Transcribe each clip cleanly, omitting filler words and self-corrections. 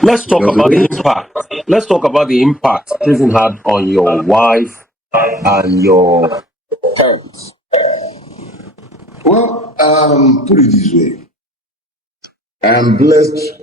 Let's talk about the impact. Let's talk about the impact prison had on your wife and your parents. Well, put it this way. I am blessed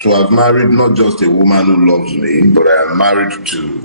to have married not just a woman who loves me, but I am married to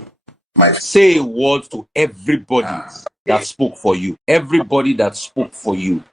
my... Say a word to everybody that spoke for you. Everybody that spoke for you.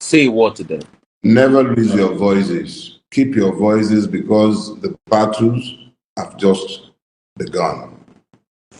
Say a word to them. Never lose your voices. Keep your voices because the battles have just begun.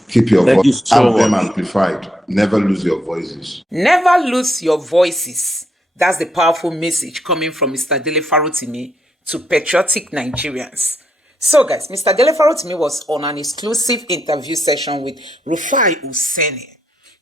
Keep your voices. Have them amplified. Never lose your voices. Never lose your voices. That's the powerful message coming from Mr. Dele Farotimii to patriotic Nigerians. So guys, Mr. Dele Farotimii was on an exclusive interview session with Rufai Oseni,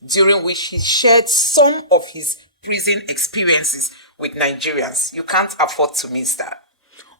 during which he shared some of his prison experiences with Nigerians. You can't afford to miss that.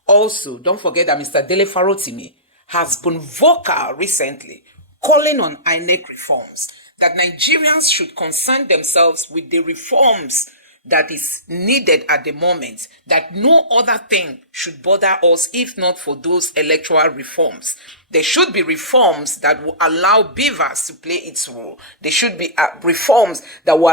Also, don't forget that Mr. Dele Farotimii has been vocal recently, calling on INEC reforms, that Nigerians should concern themselves with the reforms that is needed at the moment, that no other thing should bother us if not for those electoral reforms. There should be reforms that will allow Beavers to play its role. There should be reforms that will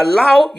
allow,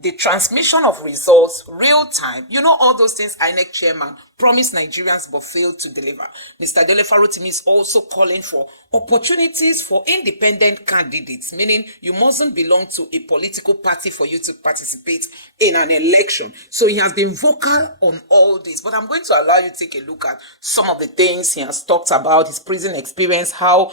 the transmission of results real time. All those things INEC chairman promised Nigerians but failed to deliver. Mr. Dele Farotimii is also calling for opportunities for independent candidates, meaning you mustn't belong to a political party for you to participate in an election. So he has been vocal on all this, but I'm going to allow you to take a look at some of the things he has talked about, his prison experience, how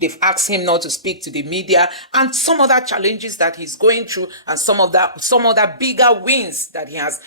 they've asked him not to speak to the media, and some other challenges that he's going through, and some other bigger wins that he has,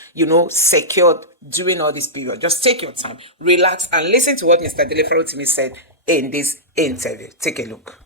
secured during all this period. Just take your time, relax, and listen to what Mr. Dele Farotimii said in this interview. Take a look.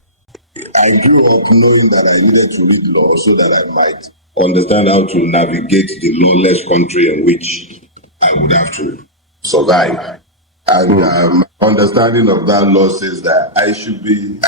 I grew up knowing that I needed to read law so that I might understand how to navigate the lawless country in which I would have to survive. And my understanding of that law says that I should be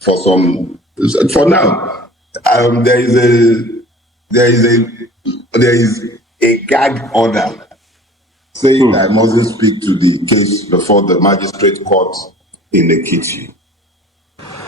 for now. There is a gag order saying I mustn't speak to the case before the magistrate court in Ekiti.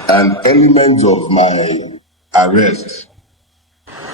And elements of my arrest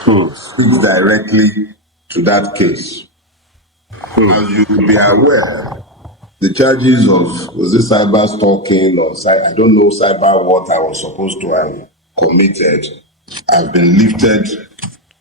speaks directly to that case. As you will be aware, the charges of, was it cyber stalking or I don't know cyber what I was supposed to have committed, have been lifted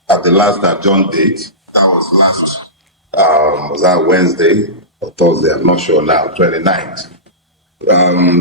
at the last adjourned date. That was was that Wednesday or Thursday? I'm not sure now, 29th.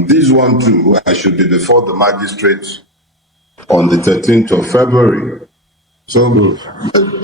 This one too, I should be before the magistrate on the 13th of February. So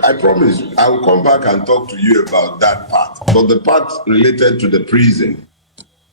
I promise I will come back and talk to you about that part. But the part related to the prison,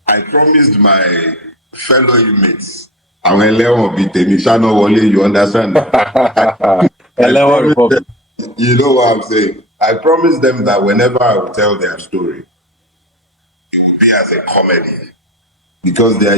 I promised my fellow inmates, you understand? You know what I'm saying? I promised them that whenever I will tell their story, it will be as a comedy. Because there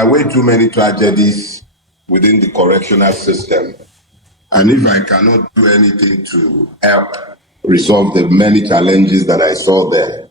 are way too many tragedies within the correctional system. And if I cannot do anything to help resolve the many challenges that I saw there,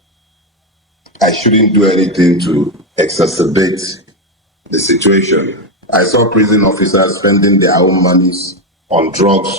I shouldn't do anything to exacerbate the situation. I saw prison officers spending their own monies on drugs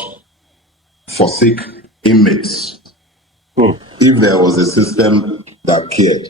for sick inmates. If there was a system that cared,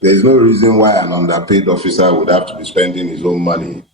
there's no reason why an underpaid officer would have to be spending his own money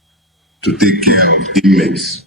to take care of inmates.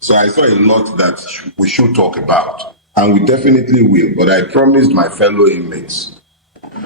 So I saw a lot that we should talk about, and we definitely will. But I promised my fellow inmates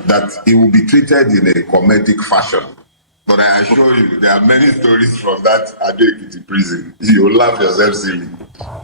that it will be treated in a comedic fashion. But I assure you, there are many stories from that Ado-Ekiti prison. You'll laugh yourself silly.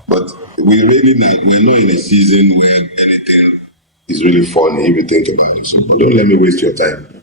But we're not in a season where anything is really funny if you think about it. So don't let me waste your time.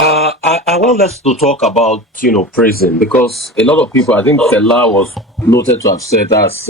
I want us to talk about, prison, because a lot of people, I think Fela was noted to have said that's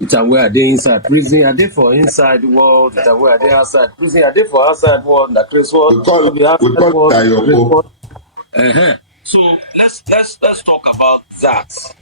it's where are they inside prison, are they for inside the world, it's where are they outside prison, are they for outside world, the Chris world, So let's talk about that.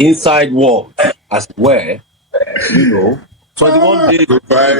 Inside world as where, 21 days,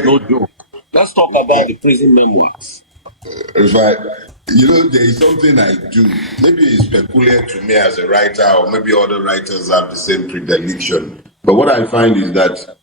no joke. Let's talk about the prison memoirs. There is something I do. Maybe it's peculiar to me as a writer, or maybe other writers have the same predilection. But what I find is that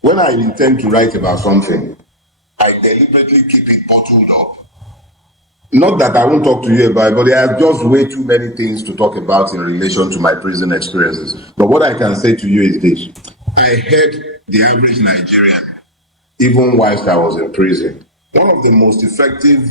when I intend to write about something, I deliberately keep it bottled up. Not that I won't talk to you about it, but there are just way too many things to talk about in relation to my prison experiences. But what I can say to you is this. I heard the average Nigerian, even whilst I was in prison. One of the most effective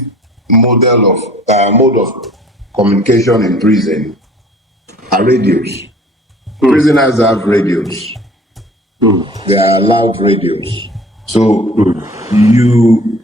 mode of communication in prison are radios. Prisoners have radios. They are allowed radios. So you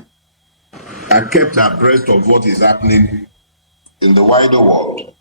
are kept abreast of what is happening in the wider world.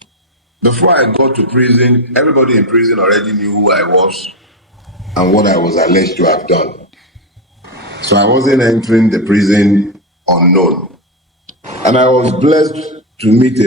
Before I got to prison, everybody in prison already knew who I was and what I was alleged to have done. So I wasn't entering the prison unknown. And I was blessed to meet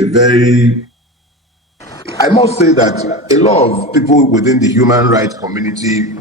I must say that a lot of people within the human rights community,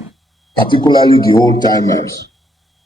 particularly the old timers,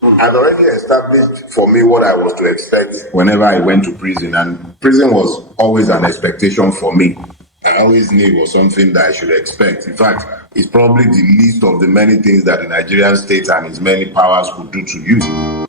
had already established for me what I was to expect whenever I went to prison. And prison was always an expectation for me. I always knew it was something that I should expect. In fact, it's probably the least of the many things that the Nigerian state and its many powers could do to you.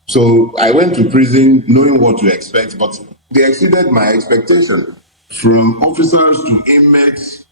So I went to prison knowing what to expect, but they exceeded my expectation. From officers to inmates,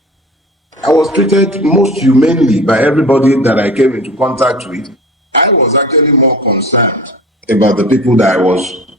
I was treated most humanely by everybody that I came into contact with. I was actually more concerned about the people that I was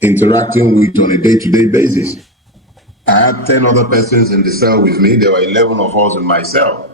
interacting with on a day-to-day basis. I had 10 other persons in the cell with me. There were 11 of us in my cell.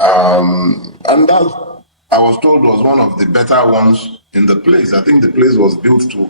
And that, I was told, was one of the better ones in the place. I think the place was built to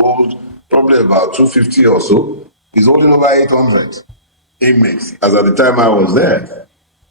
hold probably about 250 or so. It's holding over 800 inmates, as at the time I was there.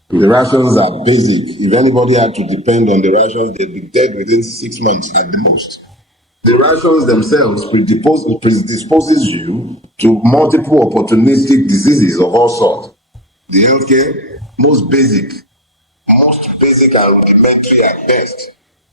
The rations are basic. If anybody had to depend on the rations, they'd be dead within 6 months at the most. The rations themselves predisposes you to multiple opportunistic diseases of all sorts. The healthcare, most basic and rudimentary at best.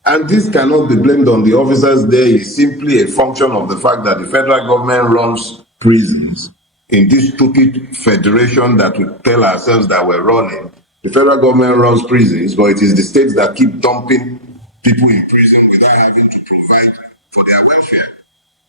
And this cannot be blamed on the officers there. It's simply a function of the fact that the federal government runs prisons in this stupid federation that we tell ourselves that we're running. The federal government runs prisons, but it is the states that keep dumping people in prison without having to provide for their welfare.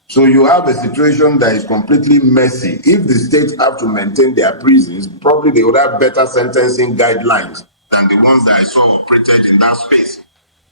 So you have a situation that is completely messy. If the states have to maintain their prisons, probably they would have better sentencing guidelines than the ones that I saw operated in that space.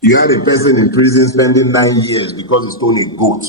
You had a person in prison spending 9 years because he stole a goat,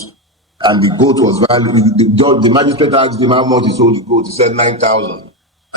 and the goat was valued. The magistrate asked him how much he sold the goat. He said 9,000, and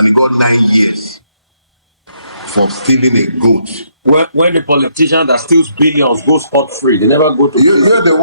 he got 9 years for stealing a goat. When the politician that steals billions goes scot-free, they never go to. You're the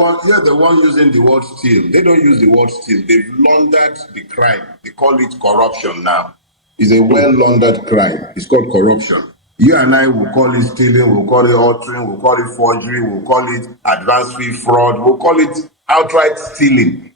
one using the word steal. They don't use the word steal. They've laundered the crime. They call it corruption now. It's a well laundered crime. It's called corruption. You and I will call it stealing, we'll call it altering, we'll call it forgery, we'll call it advance fee fraud, we'll call it outright stealing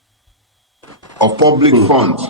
of public funds,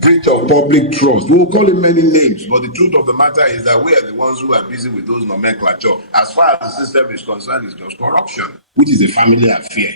breach of public trust. We'll call it many names, but the truth of the matter is that we are the ones who are busy with those nomenclature. As far as the system is concerned, it's just corruption, which is a family affair.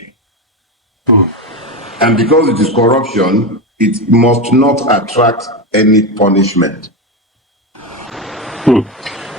And because it is corruption, it must not attract any punishment.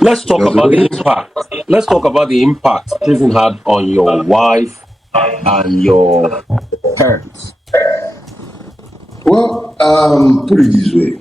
Let's talk about the impact. Let's talk about the impact prison had on your wife and your parents. Well, put it this way.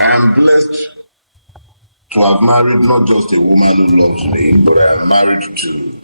I'm blessed to have married not just a woman who loves me, but I am married to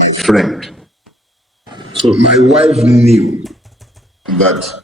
a friend. So my wife knew that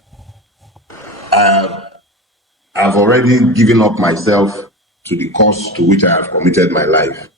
I've already given up myself to the cause to which I have committed my life.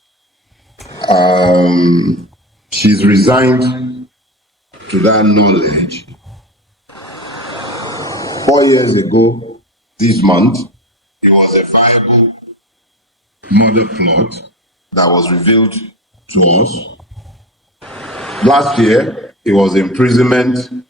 She's resigned to that knowledge. 4 years ago, this month, it was a viable murder plot that was revealed to us. Last year, it was imprisonment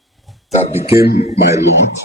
that became my lot.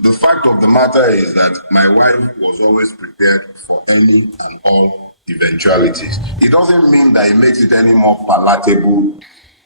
The fact of the matter is that my wife was always prepared for any and all eventualities. It doesn't mean that it makes it any more palatable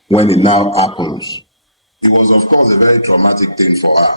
when it now happens. it was, of course, a very traumatic thing for her.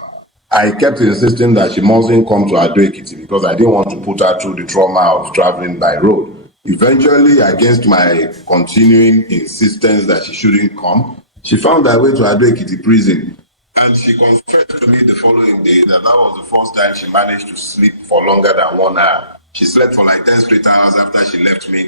I kept insisting that she mustn't come to Ado-Ekiti because I didn't want to put her through the trauma of traveling by road. Eventually, against my continuing insistence that she shouldn't come, she found her way to Ado-Ekiti prison. And she confessed to me the following day that was the first time she managed to sleep for longer than 1 hour. She slept for like 10 straight hours after she left me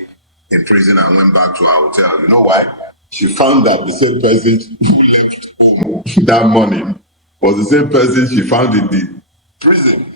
in prison and went back to her hotel. You know why? She found that the same person who left home that morning was the same person she found in the prison.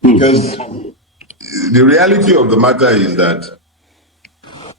Because the reality of the matter is that,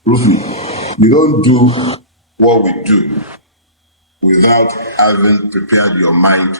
Rufai, we don't do what we do without having prepared your mind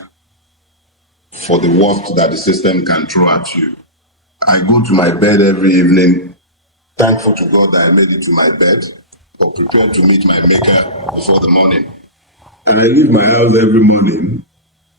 for the worst that the system can throw at you. I go to my bed every evening, thankful to God that I made it to my bed, but prepared to meet my maker before the morning. And I leave my house every morning,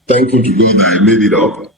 thankful to God that I made it up.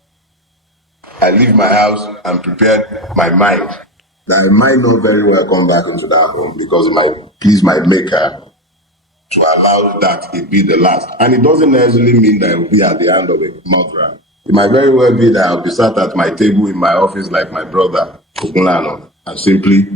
I leave my house and prepared my mind that I might not very well come back into that home because it might please my maker to allow that it be the last. And it doesn't necessarily mean that it will be at the hand of a murderer. It might very well be that I'll be sat at my table in my office like my brother, Ogunlano, and simply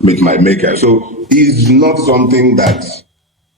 meet my maker. So it's not something that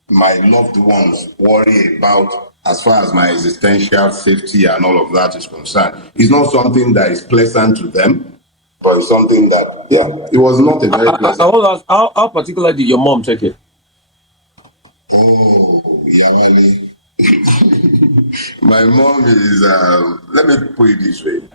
my loved ones worry about as far as my existential safety and all of that is concerned. It's not something that is pleasant to them, but it's something that, it was not a very pleasant. I want to ask, how particular did your mom take it? Oh, Yawali. My mom is, let me put it this way.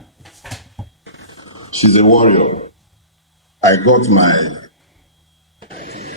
She's a warrior. I got my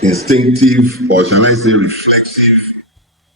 instinctive, or shall I say reflexive,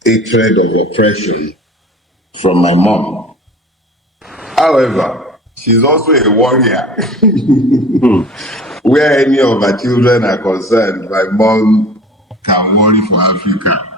hatred of oppression from my mom. However, she's also a warrior. Where any of her children are concerned, my mom can worry for Africa.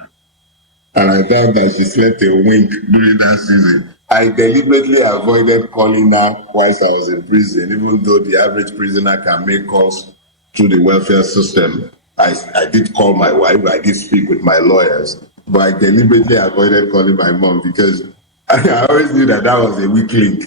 And I thought that she slept a wink during that season. I deliberately avoided calling her whilst I was in prison, even though the average prisoner can make calls through the welfare system. I did call my wife, I did speak with my lawyers, but I deliberately avoided calling my mom because I always knew that was a weak link.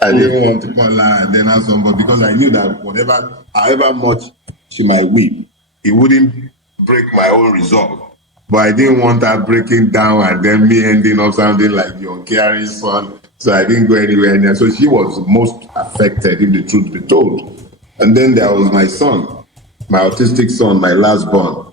I didn't want to call her and then ask somebody because I knew that however much she might weep, it wouldn't break my own resolve. But I didn't want her breaking down and then me ending up sounding like the uncaring son. So I didn't go anywhere near. So she was most affected, if the truth be told. And then there was my son, my autistic son, my last born.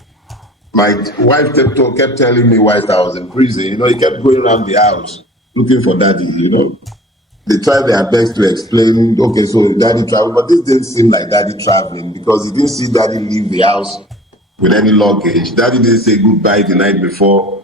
My wife kept telling me whilst I was in prison, he kept going around the house looking for daddy, They tried their best to explain, okay, so daddy traveled, but this didn't seem like daddy traveling because he didn't see daddy leave the house with any luggage. Daddy didn't say goodbye the night before.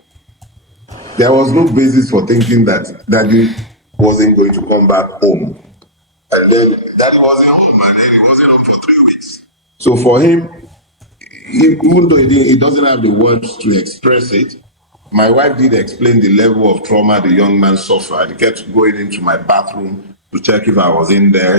There was no basis for thinking that daddy wasn't going to come back home. And then daddy wasn't home, and then he wasn't home for 3 weeks. So for him, even though he doesn't have the words to express it, my wife did explain the level of trauma the young man suffered. He kept going into my bathroom to check if I was in there,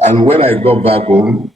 And when I got back home,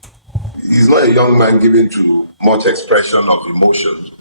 he's not a young man given to much expression of emotions.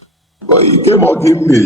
But he came hugging me,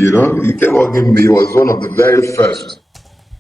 He came hugging me. He was one of the very first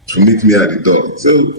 to meet me at the door. So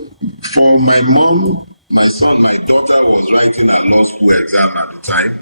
for my mom, my son, my daughter was writing a law school exam at the time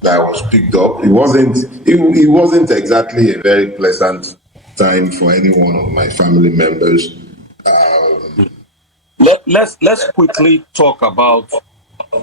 that I was picked up. It wasn't exactly a very pleasant time for any one of my family members. Let's quickly talk about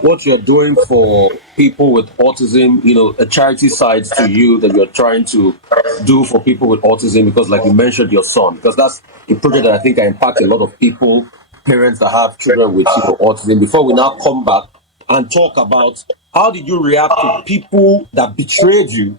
what you're doing for people with autism, a charity side to you that you're trying to do for people with autism, because like you mentioned your son, because that's a project that I think impact a lot of people, parents that have children with autism. Before we now come back and talk about how did you react to people that betrayed you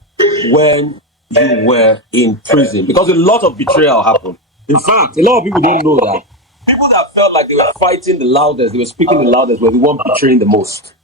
when you were in prison, because a lot of betrayal happened. In fact, a lot of people don't know that people that felt like they were fighting the loudest, they were speaking the loudest, were the one betraying the most.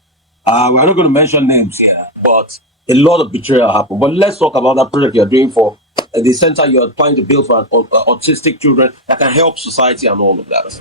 We're not going to mention names here, but a lot of betrayal happened. But let's talk about that project you're doing for the center you're trying to build for autistic children that can help society and all of that.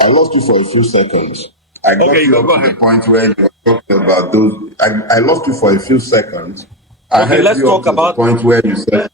I lost you for a few seconds. I got you up to the point where you were talking about those. I lost you for a few seconds I Okay, heard you up to the point where you said.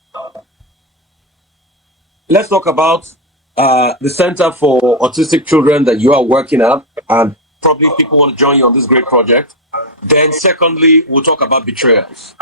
let's talk about the Center for Autistic Children that you are working at, and probably people want to join you on this great project. Then, secondly, we'll talk about betrayals.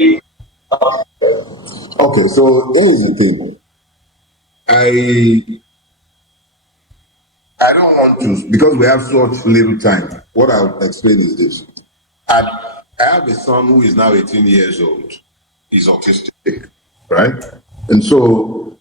Okay, so here's the thing. I don't want to, because we have such little time. What I'll explain is this. I have a son who is now 18 years old. He's autistic, right? And so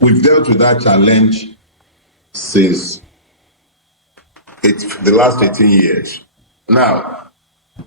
we've dealt with that challenge since the last 18 years. Now, I'm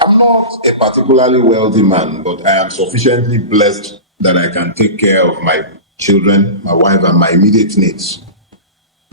not a particularly wealthy man, but I am sufficiently blessed that I can take care of my children, my wife, and my immediate needs.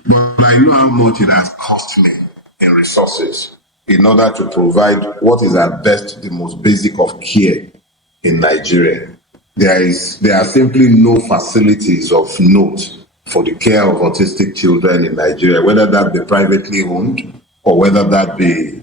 But I know how much it has cost me in resources in order to provide what is at best the most basic of care in Nigeria. There are simply no facilities of note for the care of autistic children in Nigeria, whether that be privately owned or whether that be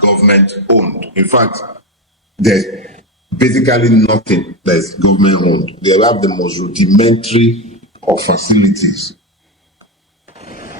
government owned. In fact, there's basically nothing that's government owned. They have the most rudimentary of facilities.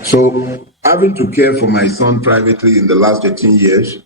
So, having to care for my son privately in the last 18 years,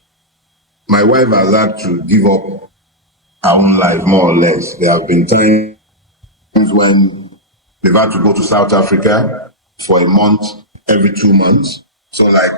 my wife has had to give up her own life, more or less. There have been times when they've had to go to South Africa for a month every 2 months. So, like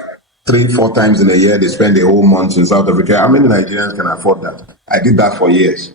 3-4 times in a year, they spend a whole month in South Africa. How many Nigerians can afford that? I did that for years.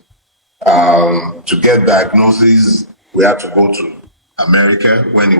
To get diagnoses, we had to go to America when he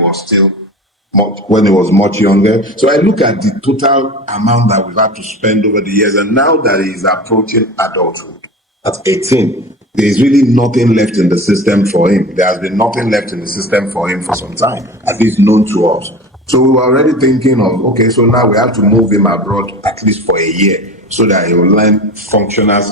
was much younger. So I look at the total amount that we've had to spend over the years, and now that he's approaching adulthood at 18, there is really nothing left in the system for him. There has been nothing left in the system for him for some time, at least known to us. So we were already thinking of, okay, so now we have to move him abroad at least for a year so that he will learn functional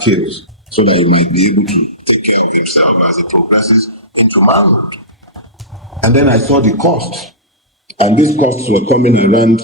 skills, so that he might be able to take care of himself as he progresses into manhood. And then I saw the cost. And these costs were coming around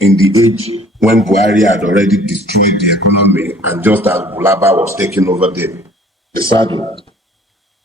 in the age when Buhari had already destroyed the economy, and just as Bulaba was taking over the saddle.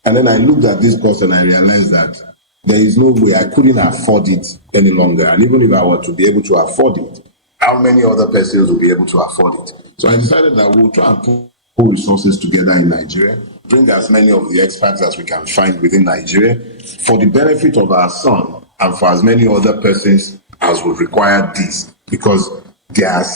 And then I looked at this cost and I realized that there is no way I couldn't afford it any longer. And even if I were to be able to afford it, how many other persons will be able to afford it? So I decided that we'll try and pull resources together in Nigeria, bring as many of the experts as we can find within Nigeria for the benefit of our son and for as many other persons as would require this, because there is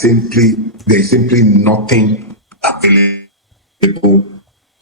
simply nothing available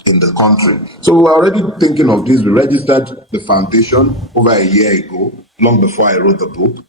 in the country. So we were already thinking of this. We registered the foundation over a year ago, long before I wrote the book.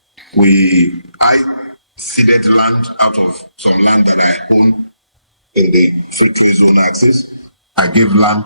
I seeded land out of some land that I own in the free trade zone axis. I gave land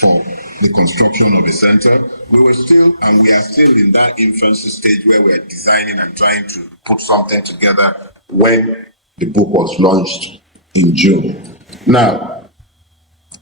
for the construction of a center. We are still in that infancy stage where we're designing and trying to put something together when the book was launched in June. Now,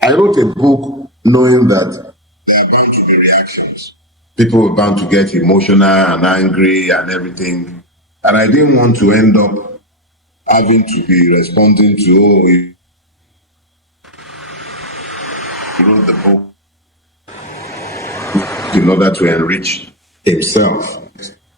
I wrote a book knowing that there are bound to be reactions. People were bound to get emotional and angry and everything. And I didn't want to end up having to be responding to, he wrote the book in order to enrich himself.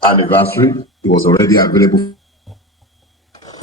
Anniversary, it was already available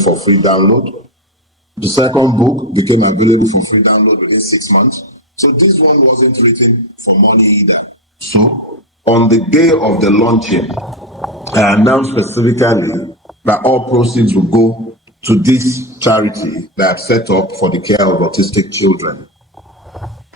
for free download. The second book became available for free download within 6 months. So this one wasn't written for money either. So on the day of the launching, I announced specifically that all proceeds will go to this charity that I've set up for the care of autistic children.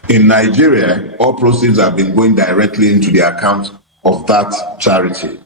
In Nigeria, all proceeds have been going directly into the account of that charity.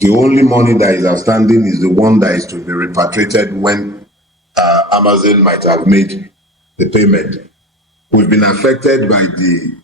The only money that is outstanding is the one that is to be repatriated when Amazon might have made the payment. We've been affected by the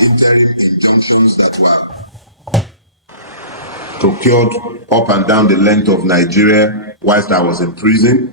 interim injunctions that were procured up and down the length of Nigeria whilst I was in prison,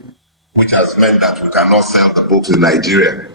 which has meant that we cannot sell the books in Nigeria.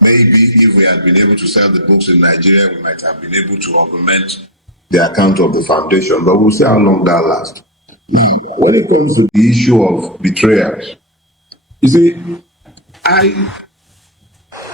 Maybe if we had been able to sell the books in Nigeria, we might have been able to augment the account of the foundation, but we'll see how long that lasts. When it comes to the issue of betrayals, you see, I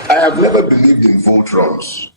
have never believed in Voltrons.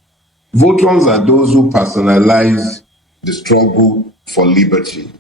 Voltrons are those who personalize the struggle for liberty.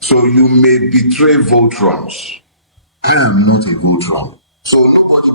So you may betray Voltrons. I am not a Voltron. So nobody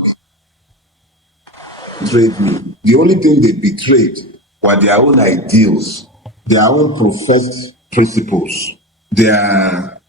betrayed me. The only thing they betrayed were their own ideals, their own professed principles, their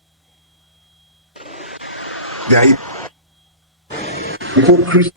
hypocrisy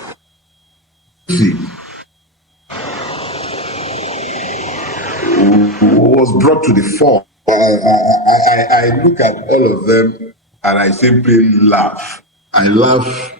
was brought to the fore. I look at all of them and I simply laugh. I laugh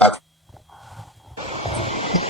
at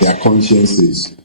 their consciences.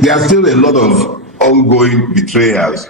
There are still a lot of ongoing betrayers,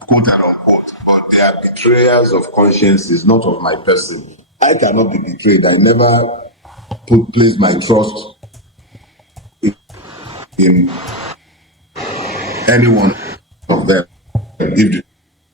quote and unquote, but they are betrayers of consciences, not of my person. I cannot be betrayed. I never place my trust in any one of them, if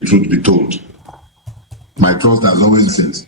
the truth be told. My trust has always since.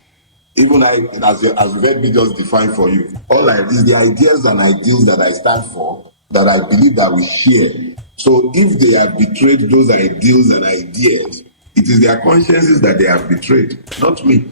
Even as you've heard me just define for you, all I is the ideas and ideals that I stand for, that I believe that we share. So if they have betrayed those ideals and ideas, it is their consciences that they have betrayed, not me.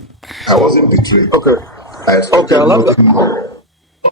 I wasn't betrayed. Okay. I expected nothing more.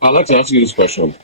I'd like to ask you this question.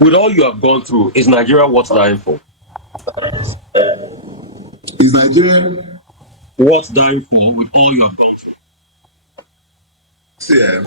With all you have gone through, is Nigeria worth dying for? Is Nigeria worth dying for with all you have gone through? See,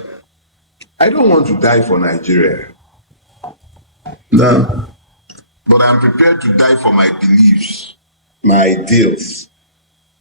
I don't want to die for Nigeria. No. But I'm prepared to die for my beliefs, my ideals,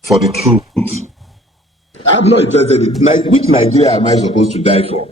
for the truth. I'm not interested in which Nigeria am I supposed to die for?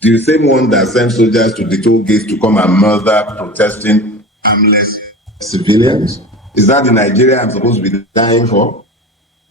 The same one that sent soldiers to the toll gates to come and murder protesting harmless civilians? Is that the Nigeria I'm supposed to be dying for?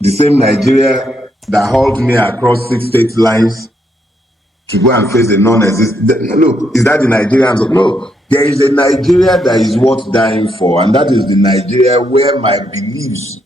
The same Nigeria that hauled me across 6 state lines to go and face a non-existent... Look, is that the Nigeria I'm supposed... No. There is a Nigeria that is worth dying for, and that is the Nigeria where my beliefs,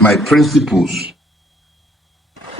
my principles,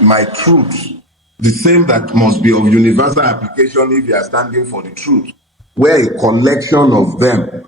my truth, the same that must be of universal application if you are standing for the truth, where a collection of them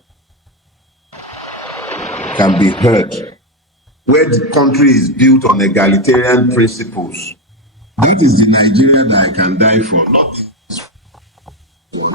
can be heard, where the country is built on egalitarian principles. That is the Nigeria that I can die for, not this one.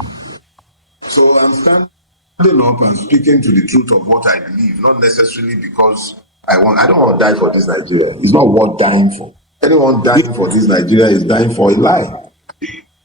So I'm standing up and speaking to the truth of what I believe, not necessarily because I don't want to die for this Nigeria. It's not worth dying for. Anyone dying for this Nigeria is dying for a lie.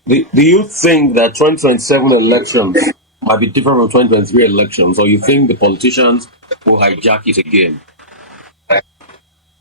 Do you think that 2027 elections might be different from 2023 elections, or you think the politicians will hijack it again?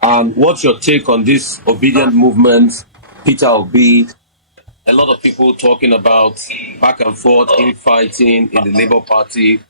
And what's your take on this obedient movement, Peter Obi? A lot of people talking about back and forth infighting in the Labour Party.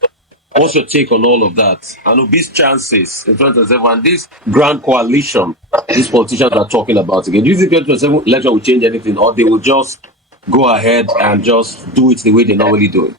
What's your take on all of that? And Obi's chances in 2027 and this grand coalition these politicians are talking about again. Do you think 2027 election will change anything, or they will just go ahead and just do it the way they normally do it?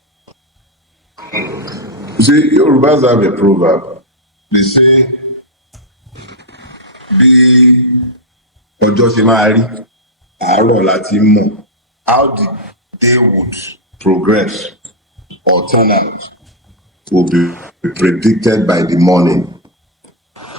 You see, Yorubas have a proverb. They say, be Ojosimari, Aro Latimo. How the day would progress or turn out will be predicted by the morning.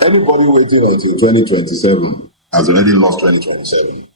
Anybody waiting until 2027 has already lost 2027.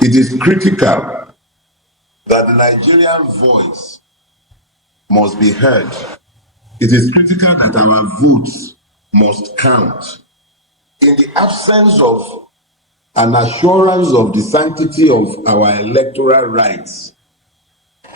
It is critical that the Nigerian voice must be heard. It is critical that our votes must count. In the absence of an assurance of the sanctity of our electoral rights,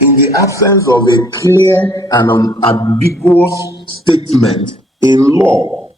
in the absence of a clear and unambiguous statement in law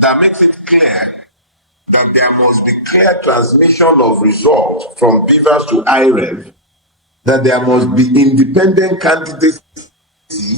that makes it clear that there must be clear transmission of results from Beavers to IREV, that there must be independent candidacy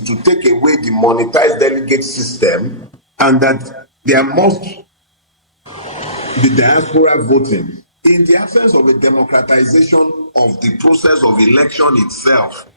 to take away the monetized delegate system, and that there must be diaspora voting. In the absence of a democratization of the process of election itself,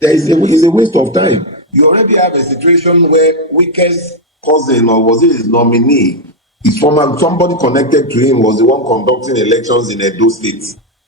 it's a waste of time. You already have a situation where Wike's cousin, or was it his nominee, his former, somebody connected to him was the one conducting elections in Edo State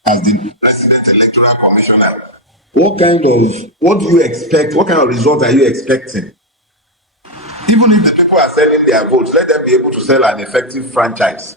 as the President Electoral Commissioner. what do you expect? What kind of result are you expecting? Even if the people are selling their votes, let them be able to sell an effective franchise.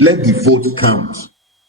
Let the vote count.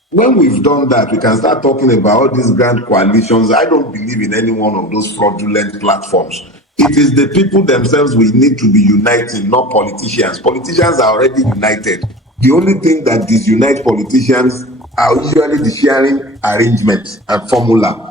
When we've done that, we can start talking about all these grand coalitions. I don't believe in any one of those fraudulent platforms. It is the people themselves we need to be uniting, not politicians. Politicians are already united. The only thing that disunites politicians are usually the sharing arrangements and formula.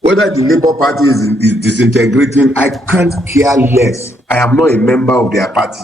Whether the Labour Party is disintegrating, I can't care less. I am not a member of their party.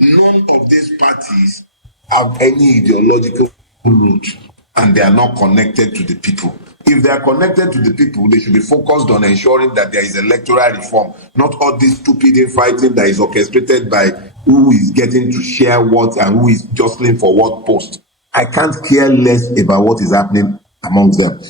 None of these parties have any ideological root, and they are not connected to the people. If they are connected to the people, they should be focused on ensuring that there is electoral reform, not all this stupid infighting that is orchestrated by who is getting to share what and who is jostling for what post. I can't care less about what is happening amongst them.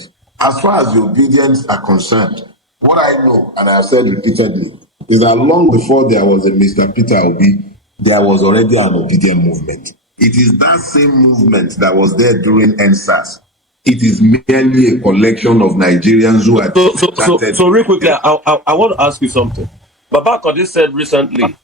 As far as the obedience are concerned, what I know, and I have said repeatedly, is that long before there was a Mr. Peter Obi, there was already an obedient movement. It is that same movement that was there during NSAS. It is merely a collection of Nigerians who had started. So real quickly, I want to ask you something. Baba Kode said recently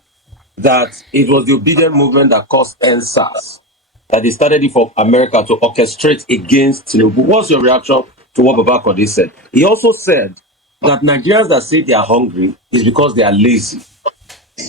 that it was the obedient movement that caused NSAS, that they started it for America to orchestrate against Tinubu. What's your reaction to what Baba Kode said? He also said that Nigerians that say they are hungry is because they are lazy.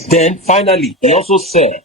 Then finally, he also said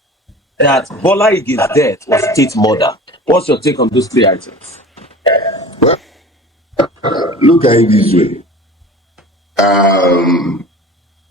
that Bola Ige's death was state murder. What's your take on those three items? Well, look at it this way.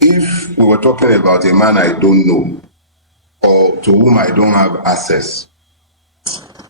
If we were talking about a man I don't know or to whom I don't have access,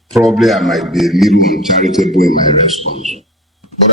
probably I might be a little uncharitable in my response. But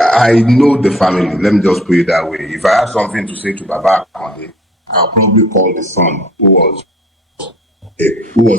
I know the family. Let me just put it that way. If I have something to say to Baba Akande, I'll probably call the son who was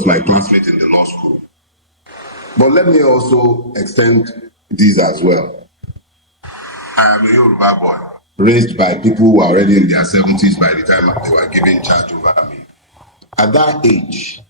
my classmate in the law school. But let me also extend this as well. I am a Yoruba boy, raised by people who were already in their 70s by the time they were given charge over me. At that age,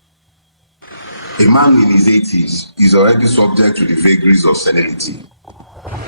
a man in his 80s is already subject to the vagaries of senility.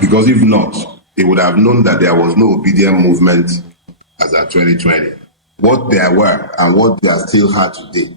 Because if not, they would have known that there was no obedient movement as at 2020. What there were and what they are still had today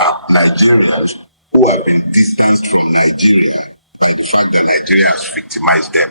are Nigerians who have been distanced from Nigeria by the fact that Nigeria has victimized them.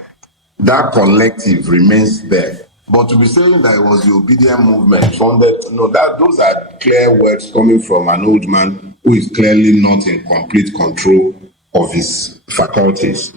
That collective remains there. But to be saying that it was the obedient movement funded, no, those are clear words coming from an old man who is clearly not in complete control of his faculties.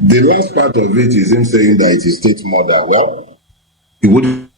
The last part of it is him saying that it is state murder. Well, it wouldn't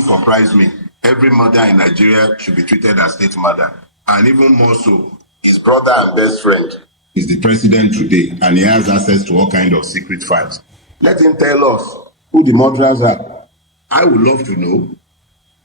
surprise me. Every murder in Nigeria should be treated as state murder. And even more so, his brother and best friend is the president today, and he has access to all kinds of secret files. Let him tell us who the murderers are. I would love to know.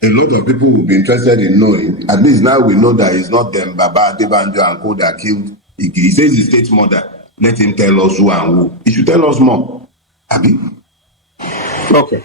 A lot of people will be interested in knowing. At least now we know that it's not them, Baba, Adebanjo, and Co that killed. He says it's state murder. Let him tell us who and who. He should tell us more. Abi? Okay.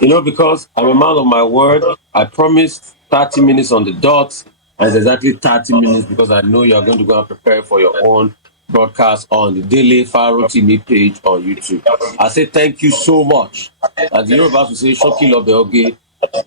Because I'm a man of my word, I promised 30 minutes on the dot, and it's exactly 30 minutes because I know you're going to go and prepare for your own broadcast on the Dele Farotimii page on YouTube. I say thank you so much. As the Yorubas will say, Shoki love the Oge,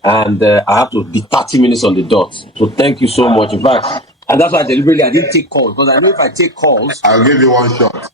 and I have to be 30 minutes on the dot. So thank you so much. In fact, and that's why deliberately I didn't take calls, because I know if I take calls, I'll give you one shot.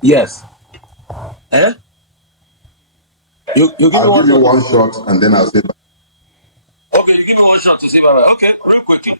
Yes. Eh? You give I'll me give you one shot and then I'll say bye. Okay, you give me one shot to say bye. Okay, real quickly.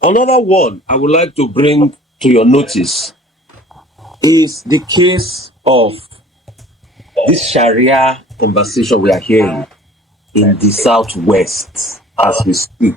Another one I would like to bring to your notice is the case of this Sharia conversation we are hearing in the Southwest as we speak.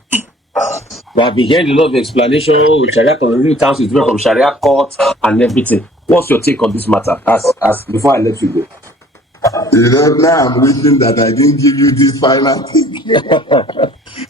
We have been hearing a lot of explanation with Sharia community terms is different from Sharia court and everything. What's your take on this matter? As before I let you go. Now I'm wishing that I didn't give you this final thing.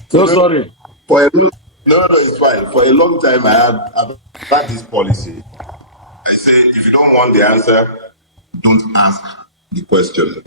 Sorry. No, it's fine. For a long time, I've had this policy. I say, if you don't want the answer, don't ask the question.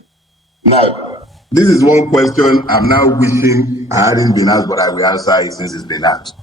Now, this is one question I'm now wishing I hadn't been asked, but I will answer it since it's been asked.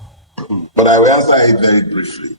But I will answer it very briefly.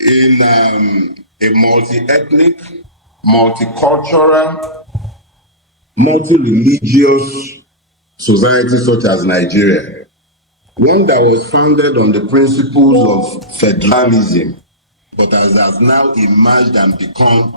In a multi-ethnic, multicultural, multi-religious society such as Nigeria, one that was founded on the principles of federalism, but has now emerged and become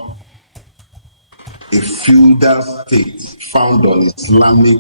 a feudal state found on Islamic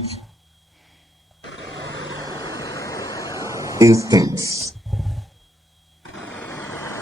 instincts.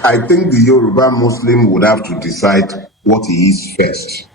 I think the Yoruba Muslim would have to decide what he is first.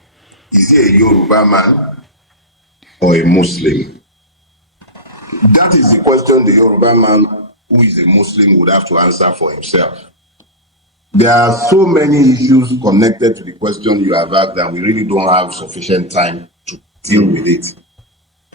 Is he a Yoruba man or a Muslim? That is the question the Yoruba man who is a Muslim would have to answer for himself. There are so many issues connected to the question you have asked that we really don't have sufficient time to deal with it.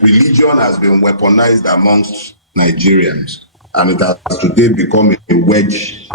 Religion has been weaponized amongst Nigerians, and it has today become a wedge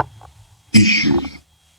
issue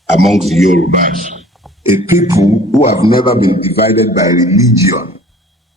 amongst the Yorubas. A people who have never been divided by religion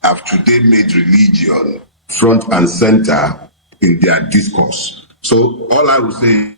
have today made religion front and center in their discourse. So all I will say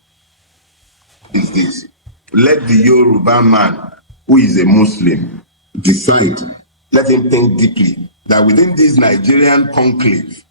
is this: let the Yoruba man who is a Muslim decide, let him think deeply that within this Nigerian conclave,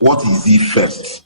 what is he first?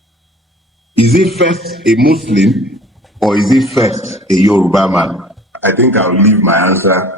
Is he first a Muslim or is he first a Yoruba man? I think I'll leave my answer.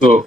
So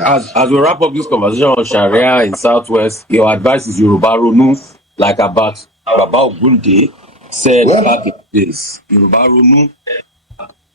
as we wrap up this conversation on Sharia in Southwest, your advice is Yoruba Ronu, like about Baba Ogunde said back in the days. Yoruba Ronu.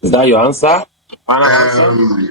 Is that your answer? I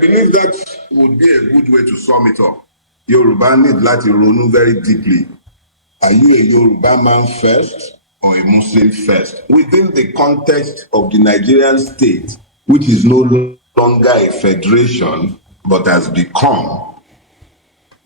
believe that would be a good way to sum it up. Yoruba need láti ronú very deeply. Are you a Yoruba man first or a Muslim first? Within the context of the Nigerian state, which is no longer a federation, but has become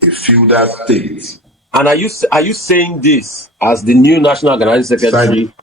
a feudal state. And are you saying this as the new National Organizing Secretary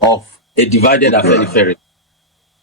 of a divided Afenifere?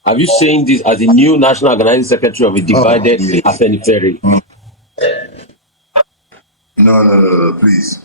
Are you saying this as the new National Organizing Secretary of a divided Afenifere? No, please.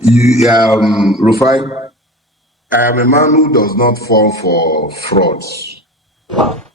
You, Rufai, I am a man who does not fall for frauds.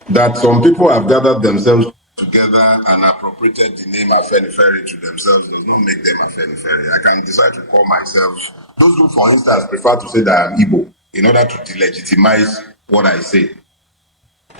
That some people have gathered themselves together and appropriated the name Afenifere to themselves does not make them Afenifere. I can decide to call myself, those who, for instance, prefer to say that I'm Igbo in order to delegitimize what I say.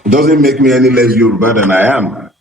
It doesn't make me any less Yoruba than I am,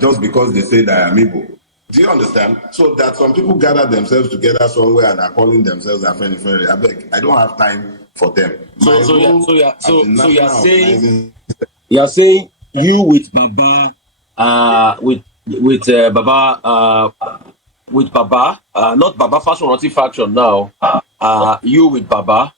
just because they say that I am Igbo. Do you understand? So that some people gather themselves together somewhere and are calling themselves Afenifere. I beg, I don't have time for them. So you're saying you with Baba, with Baba, not Baba faction now. You with Baba.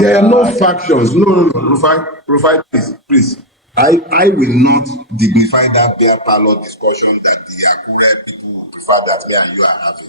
There are no factions. No, Rufai, please. I will not dignify that beer parlor discussion that the Akure people would prefer that me and you are having.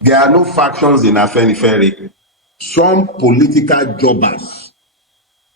There are no factions in Afenifere. Some political jobbers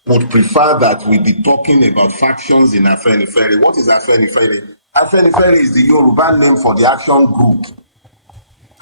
would prefer that we be talking about factions in Afenifere. What is Afenifere? Afenifere is the Yoruba name for the action group.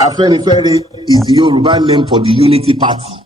Afenifere is the Yoruba name for the Unity Party.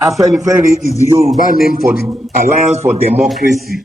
Afenifere is the Yoruba name for the Alliance for Democracy.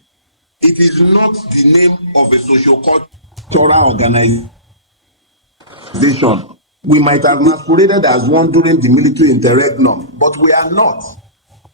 It is not the name of a socio-cultural organization. We might have masqueraded as one during the military interregnum, but we are not.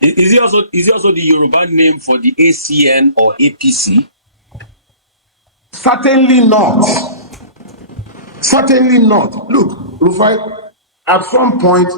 Is it also the Yoruba name for the ACN or APC? Certainly not. Look, Rufai, at some point,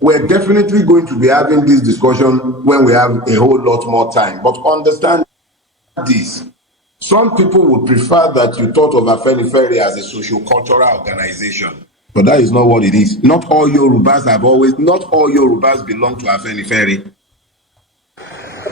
we're definitely going to be having this discussion when we have a whole lot more time. But understand this. Some people would prefer that you thought of Afenifere as a socio-cultural organization. But that is not what it is. Not all Yorubas belong to Afenifere.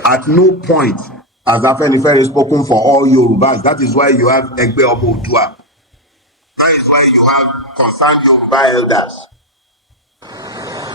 At no point has Afenifere spoken for all Yorubas. That is why you have Egbe Obo Oduah. That is why you have concerned Yoruba elders.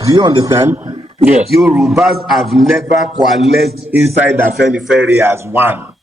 Do you understand? Yes. Yorubas have never coalesced inside Afenifere as one.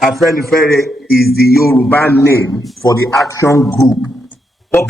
Afenifere is the Yoruba name for the action group. But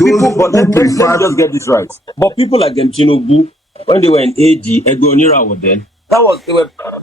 let me just get this right. But people like Tinubu, when they were in AD, Egbe Onira were then. They were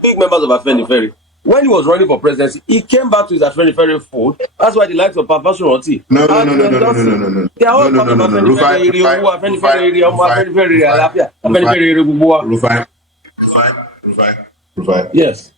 big members of Afenifere. when he was running for presidency, he came back to his Afenifere fold. That's why the likes of Papa Shorty. No. They are all part of Afenifere area. Afenifere area. Afenifere area. Alafia. Afenifere area. Rufai. Yes.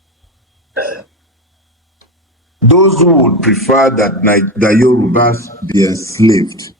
Those who would prefer that the Yorubas be enslaved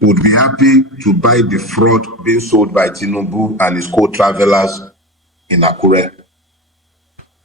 would be happy to buy the fraud being sold by Tinubu and his co-travelers in Akure.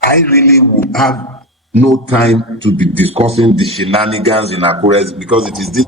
I really would have no time to be discussing the shenanigans in Akure because it is this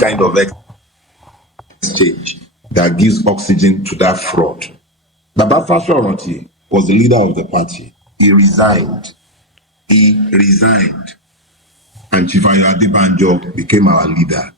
kind of exchange that gives oxygen to that fraud. Baba Fashoranti was the leader of the party. He resigned. And Chief Adebanjo became our leader.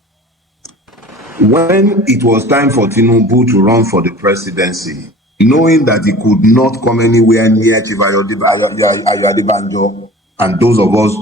When it was time for Tinubu to run for the presidency, knowing that he could not come anywhere near Chief Adebanjo and those of us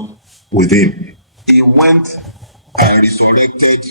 with him, he went and resurrected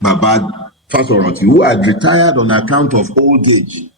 Baba Fashoranti, who had retired on account of old age,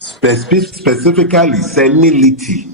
specifically senility.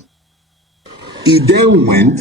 He then went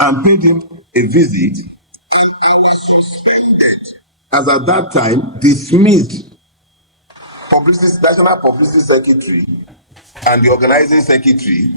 and paid him a visit, as at that time dismissed National Publicity Secretary and the organizing secretary,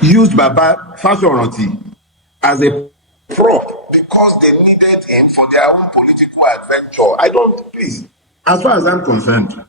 used Baba Fashoranti as a prop because they needed him for their own political adventure. Please, as far as I'm concerned,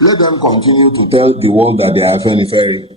let them continue to tell the world that they are Afenifere.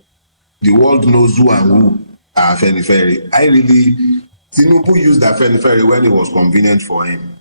The world knows who and who are Afenifere. Tinubu used Afenifere when it was convenient for him.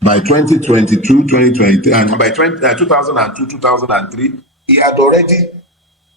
By 2022, 2023, and by 2002, 2003, he had already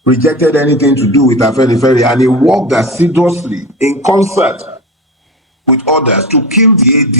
rejected anything to do with Afenifere, and he worked assiduously in concert with others to kill the AD.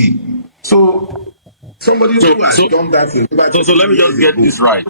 So, somebody who has done that. So let me just get this right.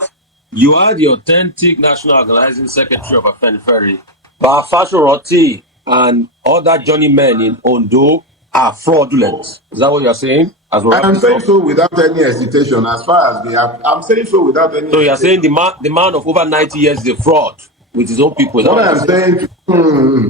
You are the authentic National Organizing Secretary of Afenifere, but Fashoranti and other journeymen in Ondo are fraudulent. Is that what you're saying? I'm saying so without any hesitation. As far as they have, I'm saying so without any. So you're saying the man of over 90 years is a fraud with his own people. What I'm saying,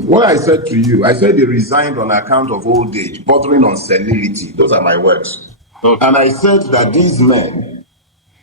what I said to you, I said he resigned on account of old age, bordering on senility. Those are my words. Okay. And I said that these men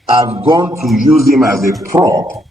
have gone to use him as a prop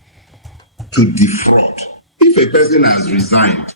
to defraud. If a person has resigned,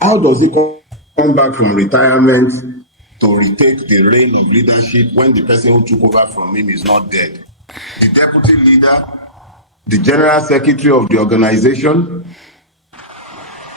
how does he come back from retirement to retake the reign of leadership when the person who took over from him is not dead? The deputy leader, the general secretary of the organization,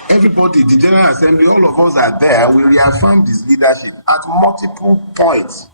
everybody, the General Assembly, all of us are there. We reaffirmed his leadership at multiple points.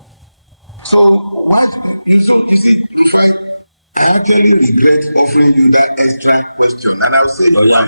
So, what? I actually regret offering you that extra question, and I'll say. Oh, yeah, I'm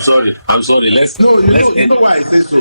sorry. You know why I say so.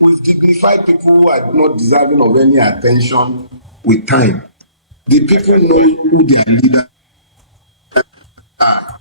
With dignified people who are not deserving of any attention with time. The people know who their leader are,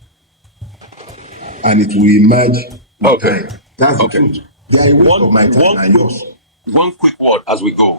and it will emerge with time. That's the truth. They are a waste of my time and yours. One quick word as we go.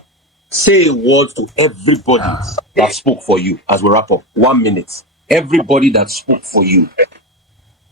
Say a word to everybody that spoke for you as we wrap up. 1 minute. Everybody that spoke for you.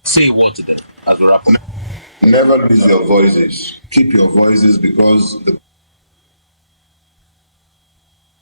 Say a word to them as we wrap up. Never lose your voices. Keep your voices because the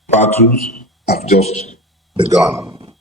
battles have just begun.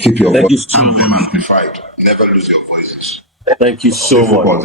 Keep your voices amplified. Never lose your voices. Thank you so much.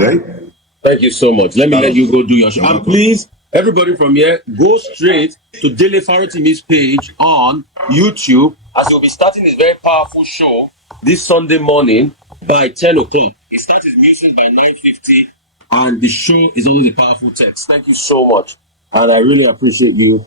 Thank you so much. Let me let you go do your show. And please, everybody from here, go straight to Dele Farotimii page on YouTube, as he'll be starting his very powerful show this Sunday morning by 10 o'clock. He starts his music by 9:50, and the show is always a powerful text. Thank you so much. And I really appreciate you,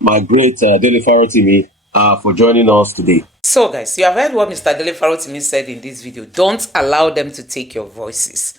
my great Dele Farotimii, for joining us today. So guys, you have heard what Mr. Dele Farotimii said in this video. Don't allow them to take your voices.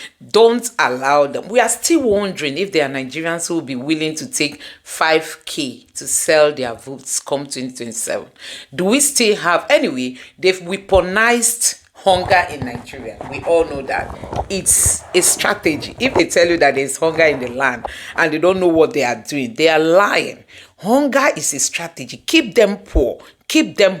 Don't allow them. We are still wondering if there are Nigerians who will be willing to take 5K to sell their votes come 2027. Do we still have? Anyway, they've weaponized hunger in Nigeria. We all know that it's a strategy. If they tell you that there's hunger in the land and they don't know what they are doing, they are lying. Hunger is a strategy. Keep them poor, keep them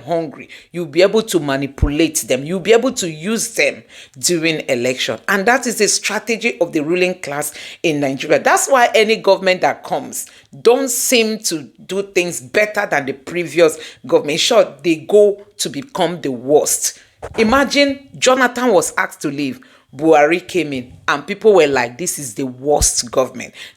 hungry. You'll be able to manipulate them. You'll be able to use them during election. And that is the strategy of the ruling class in Nigeria. That's why any government that comes don't seem to do things better than the previous government. In short, they go to become the worst. Imagine Jonathan was asked to leave. Buhari came in and people were like, this is the worst government.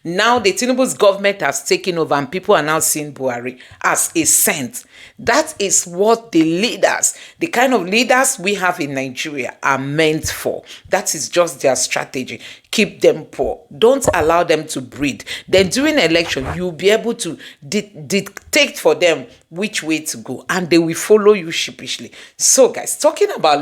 Now the Tinubu's government has taken over and people are now seeing Buhari as a saint. That is what the leaders, the kind of leaders we have in Nigeria are meant for. That is just their strategy. Keep them poor. Don't allow them to breed. Then during election, you'll be able to dictate for them which way to go and they will follow you sheepishly. So guys, talking about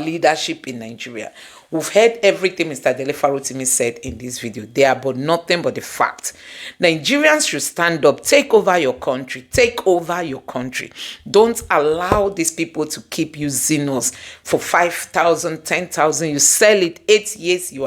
leadership in Nigeria, we've heard everything Mr. Dele Farotimii said in this video. They are but nothing but the fact. Nigerians should stand up, take over your country, take over your country. Don't allow these people to keep using us for 5,000, 10,000. You sell it, 8 years you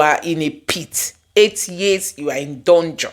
are in a pit. 8 years you are in dungeon.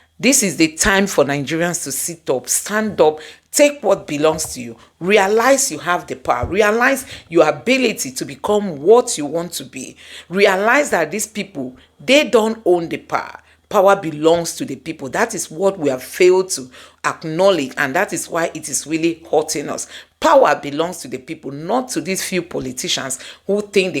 This is the time for Nigerians to sit up, stand up, take what belongs to you. Realize you have the power. Realize your ability to become what you want to be. Realize that these people, they don't own the power. Power belongs to the people. That is what we have failed to acknowledge, and that is why it is really hurting us. Power belongs to the people, not to these few politicians who think they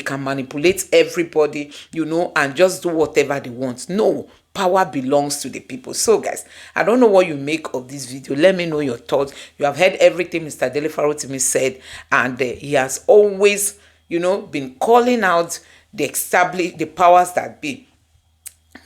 can manipulate everybody, and just do whatever they want. No, power belongs to the people. So guys, I don't know what you make of this video. Let me know your thoughts. You have heard everything Mr. Dele Farotimii said, and he has always, been calling out the powers that be,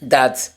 that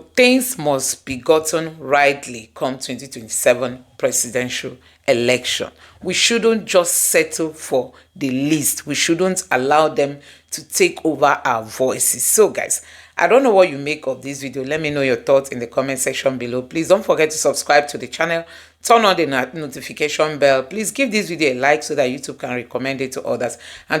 things must be gotten rightly come 2027 presidential election. We shouldn't just settle for the least. We shouldn't allow them to take over our voices. So guys, I don't know what you make of this video. Let me know your thoughts in the comment section below. Please don't forget to subscribe to the channel. Turn on the notification bell. Please give this video a like so that YouTube can recommend it to others. And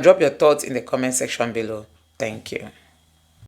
drop your thoughts in the comment section below. Thank you.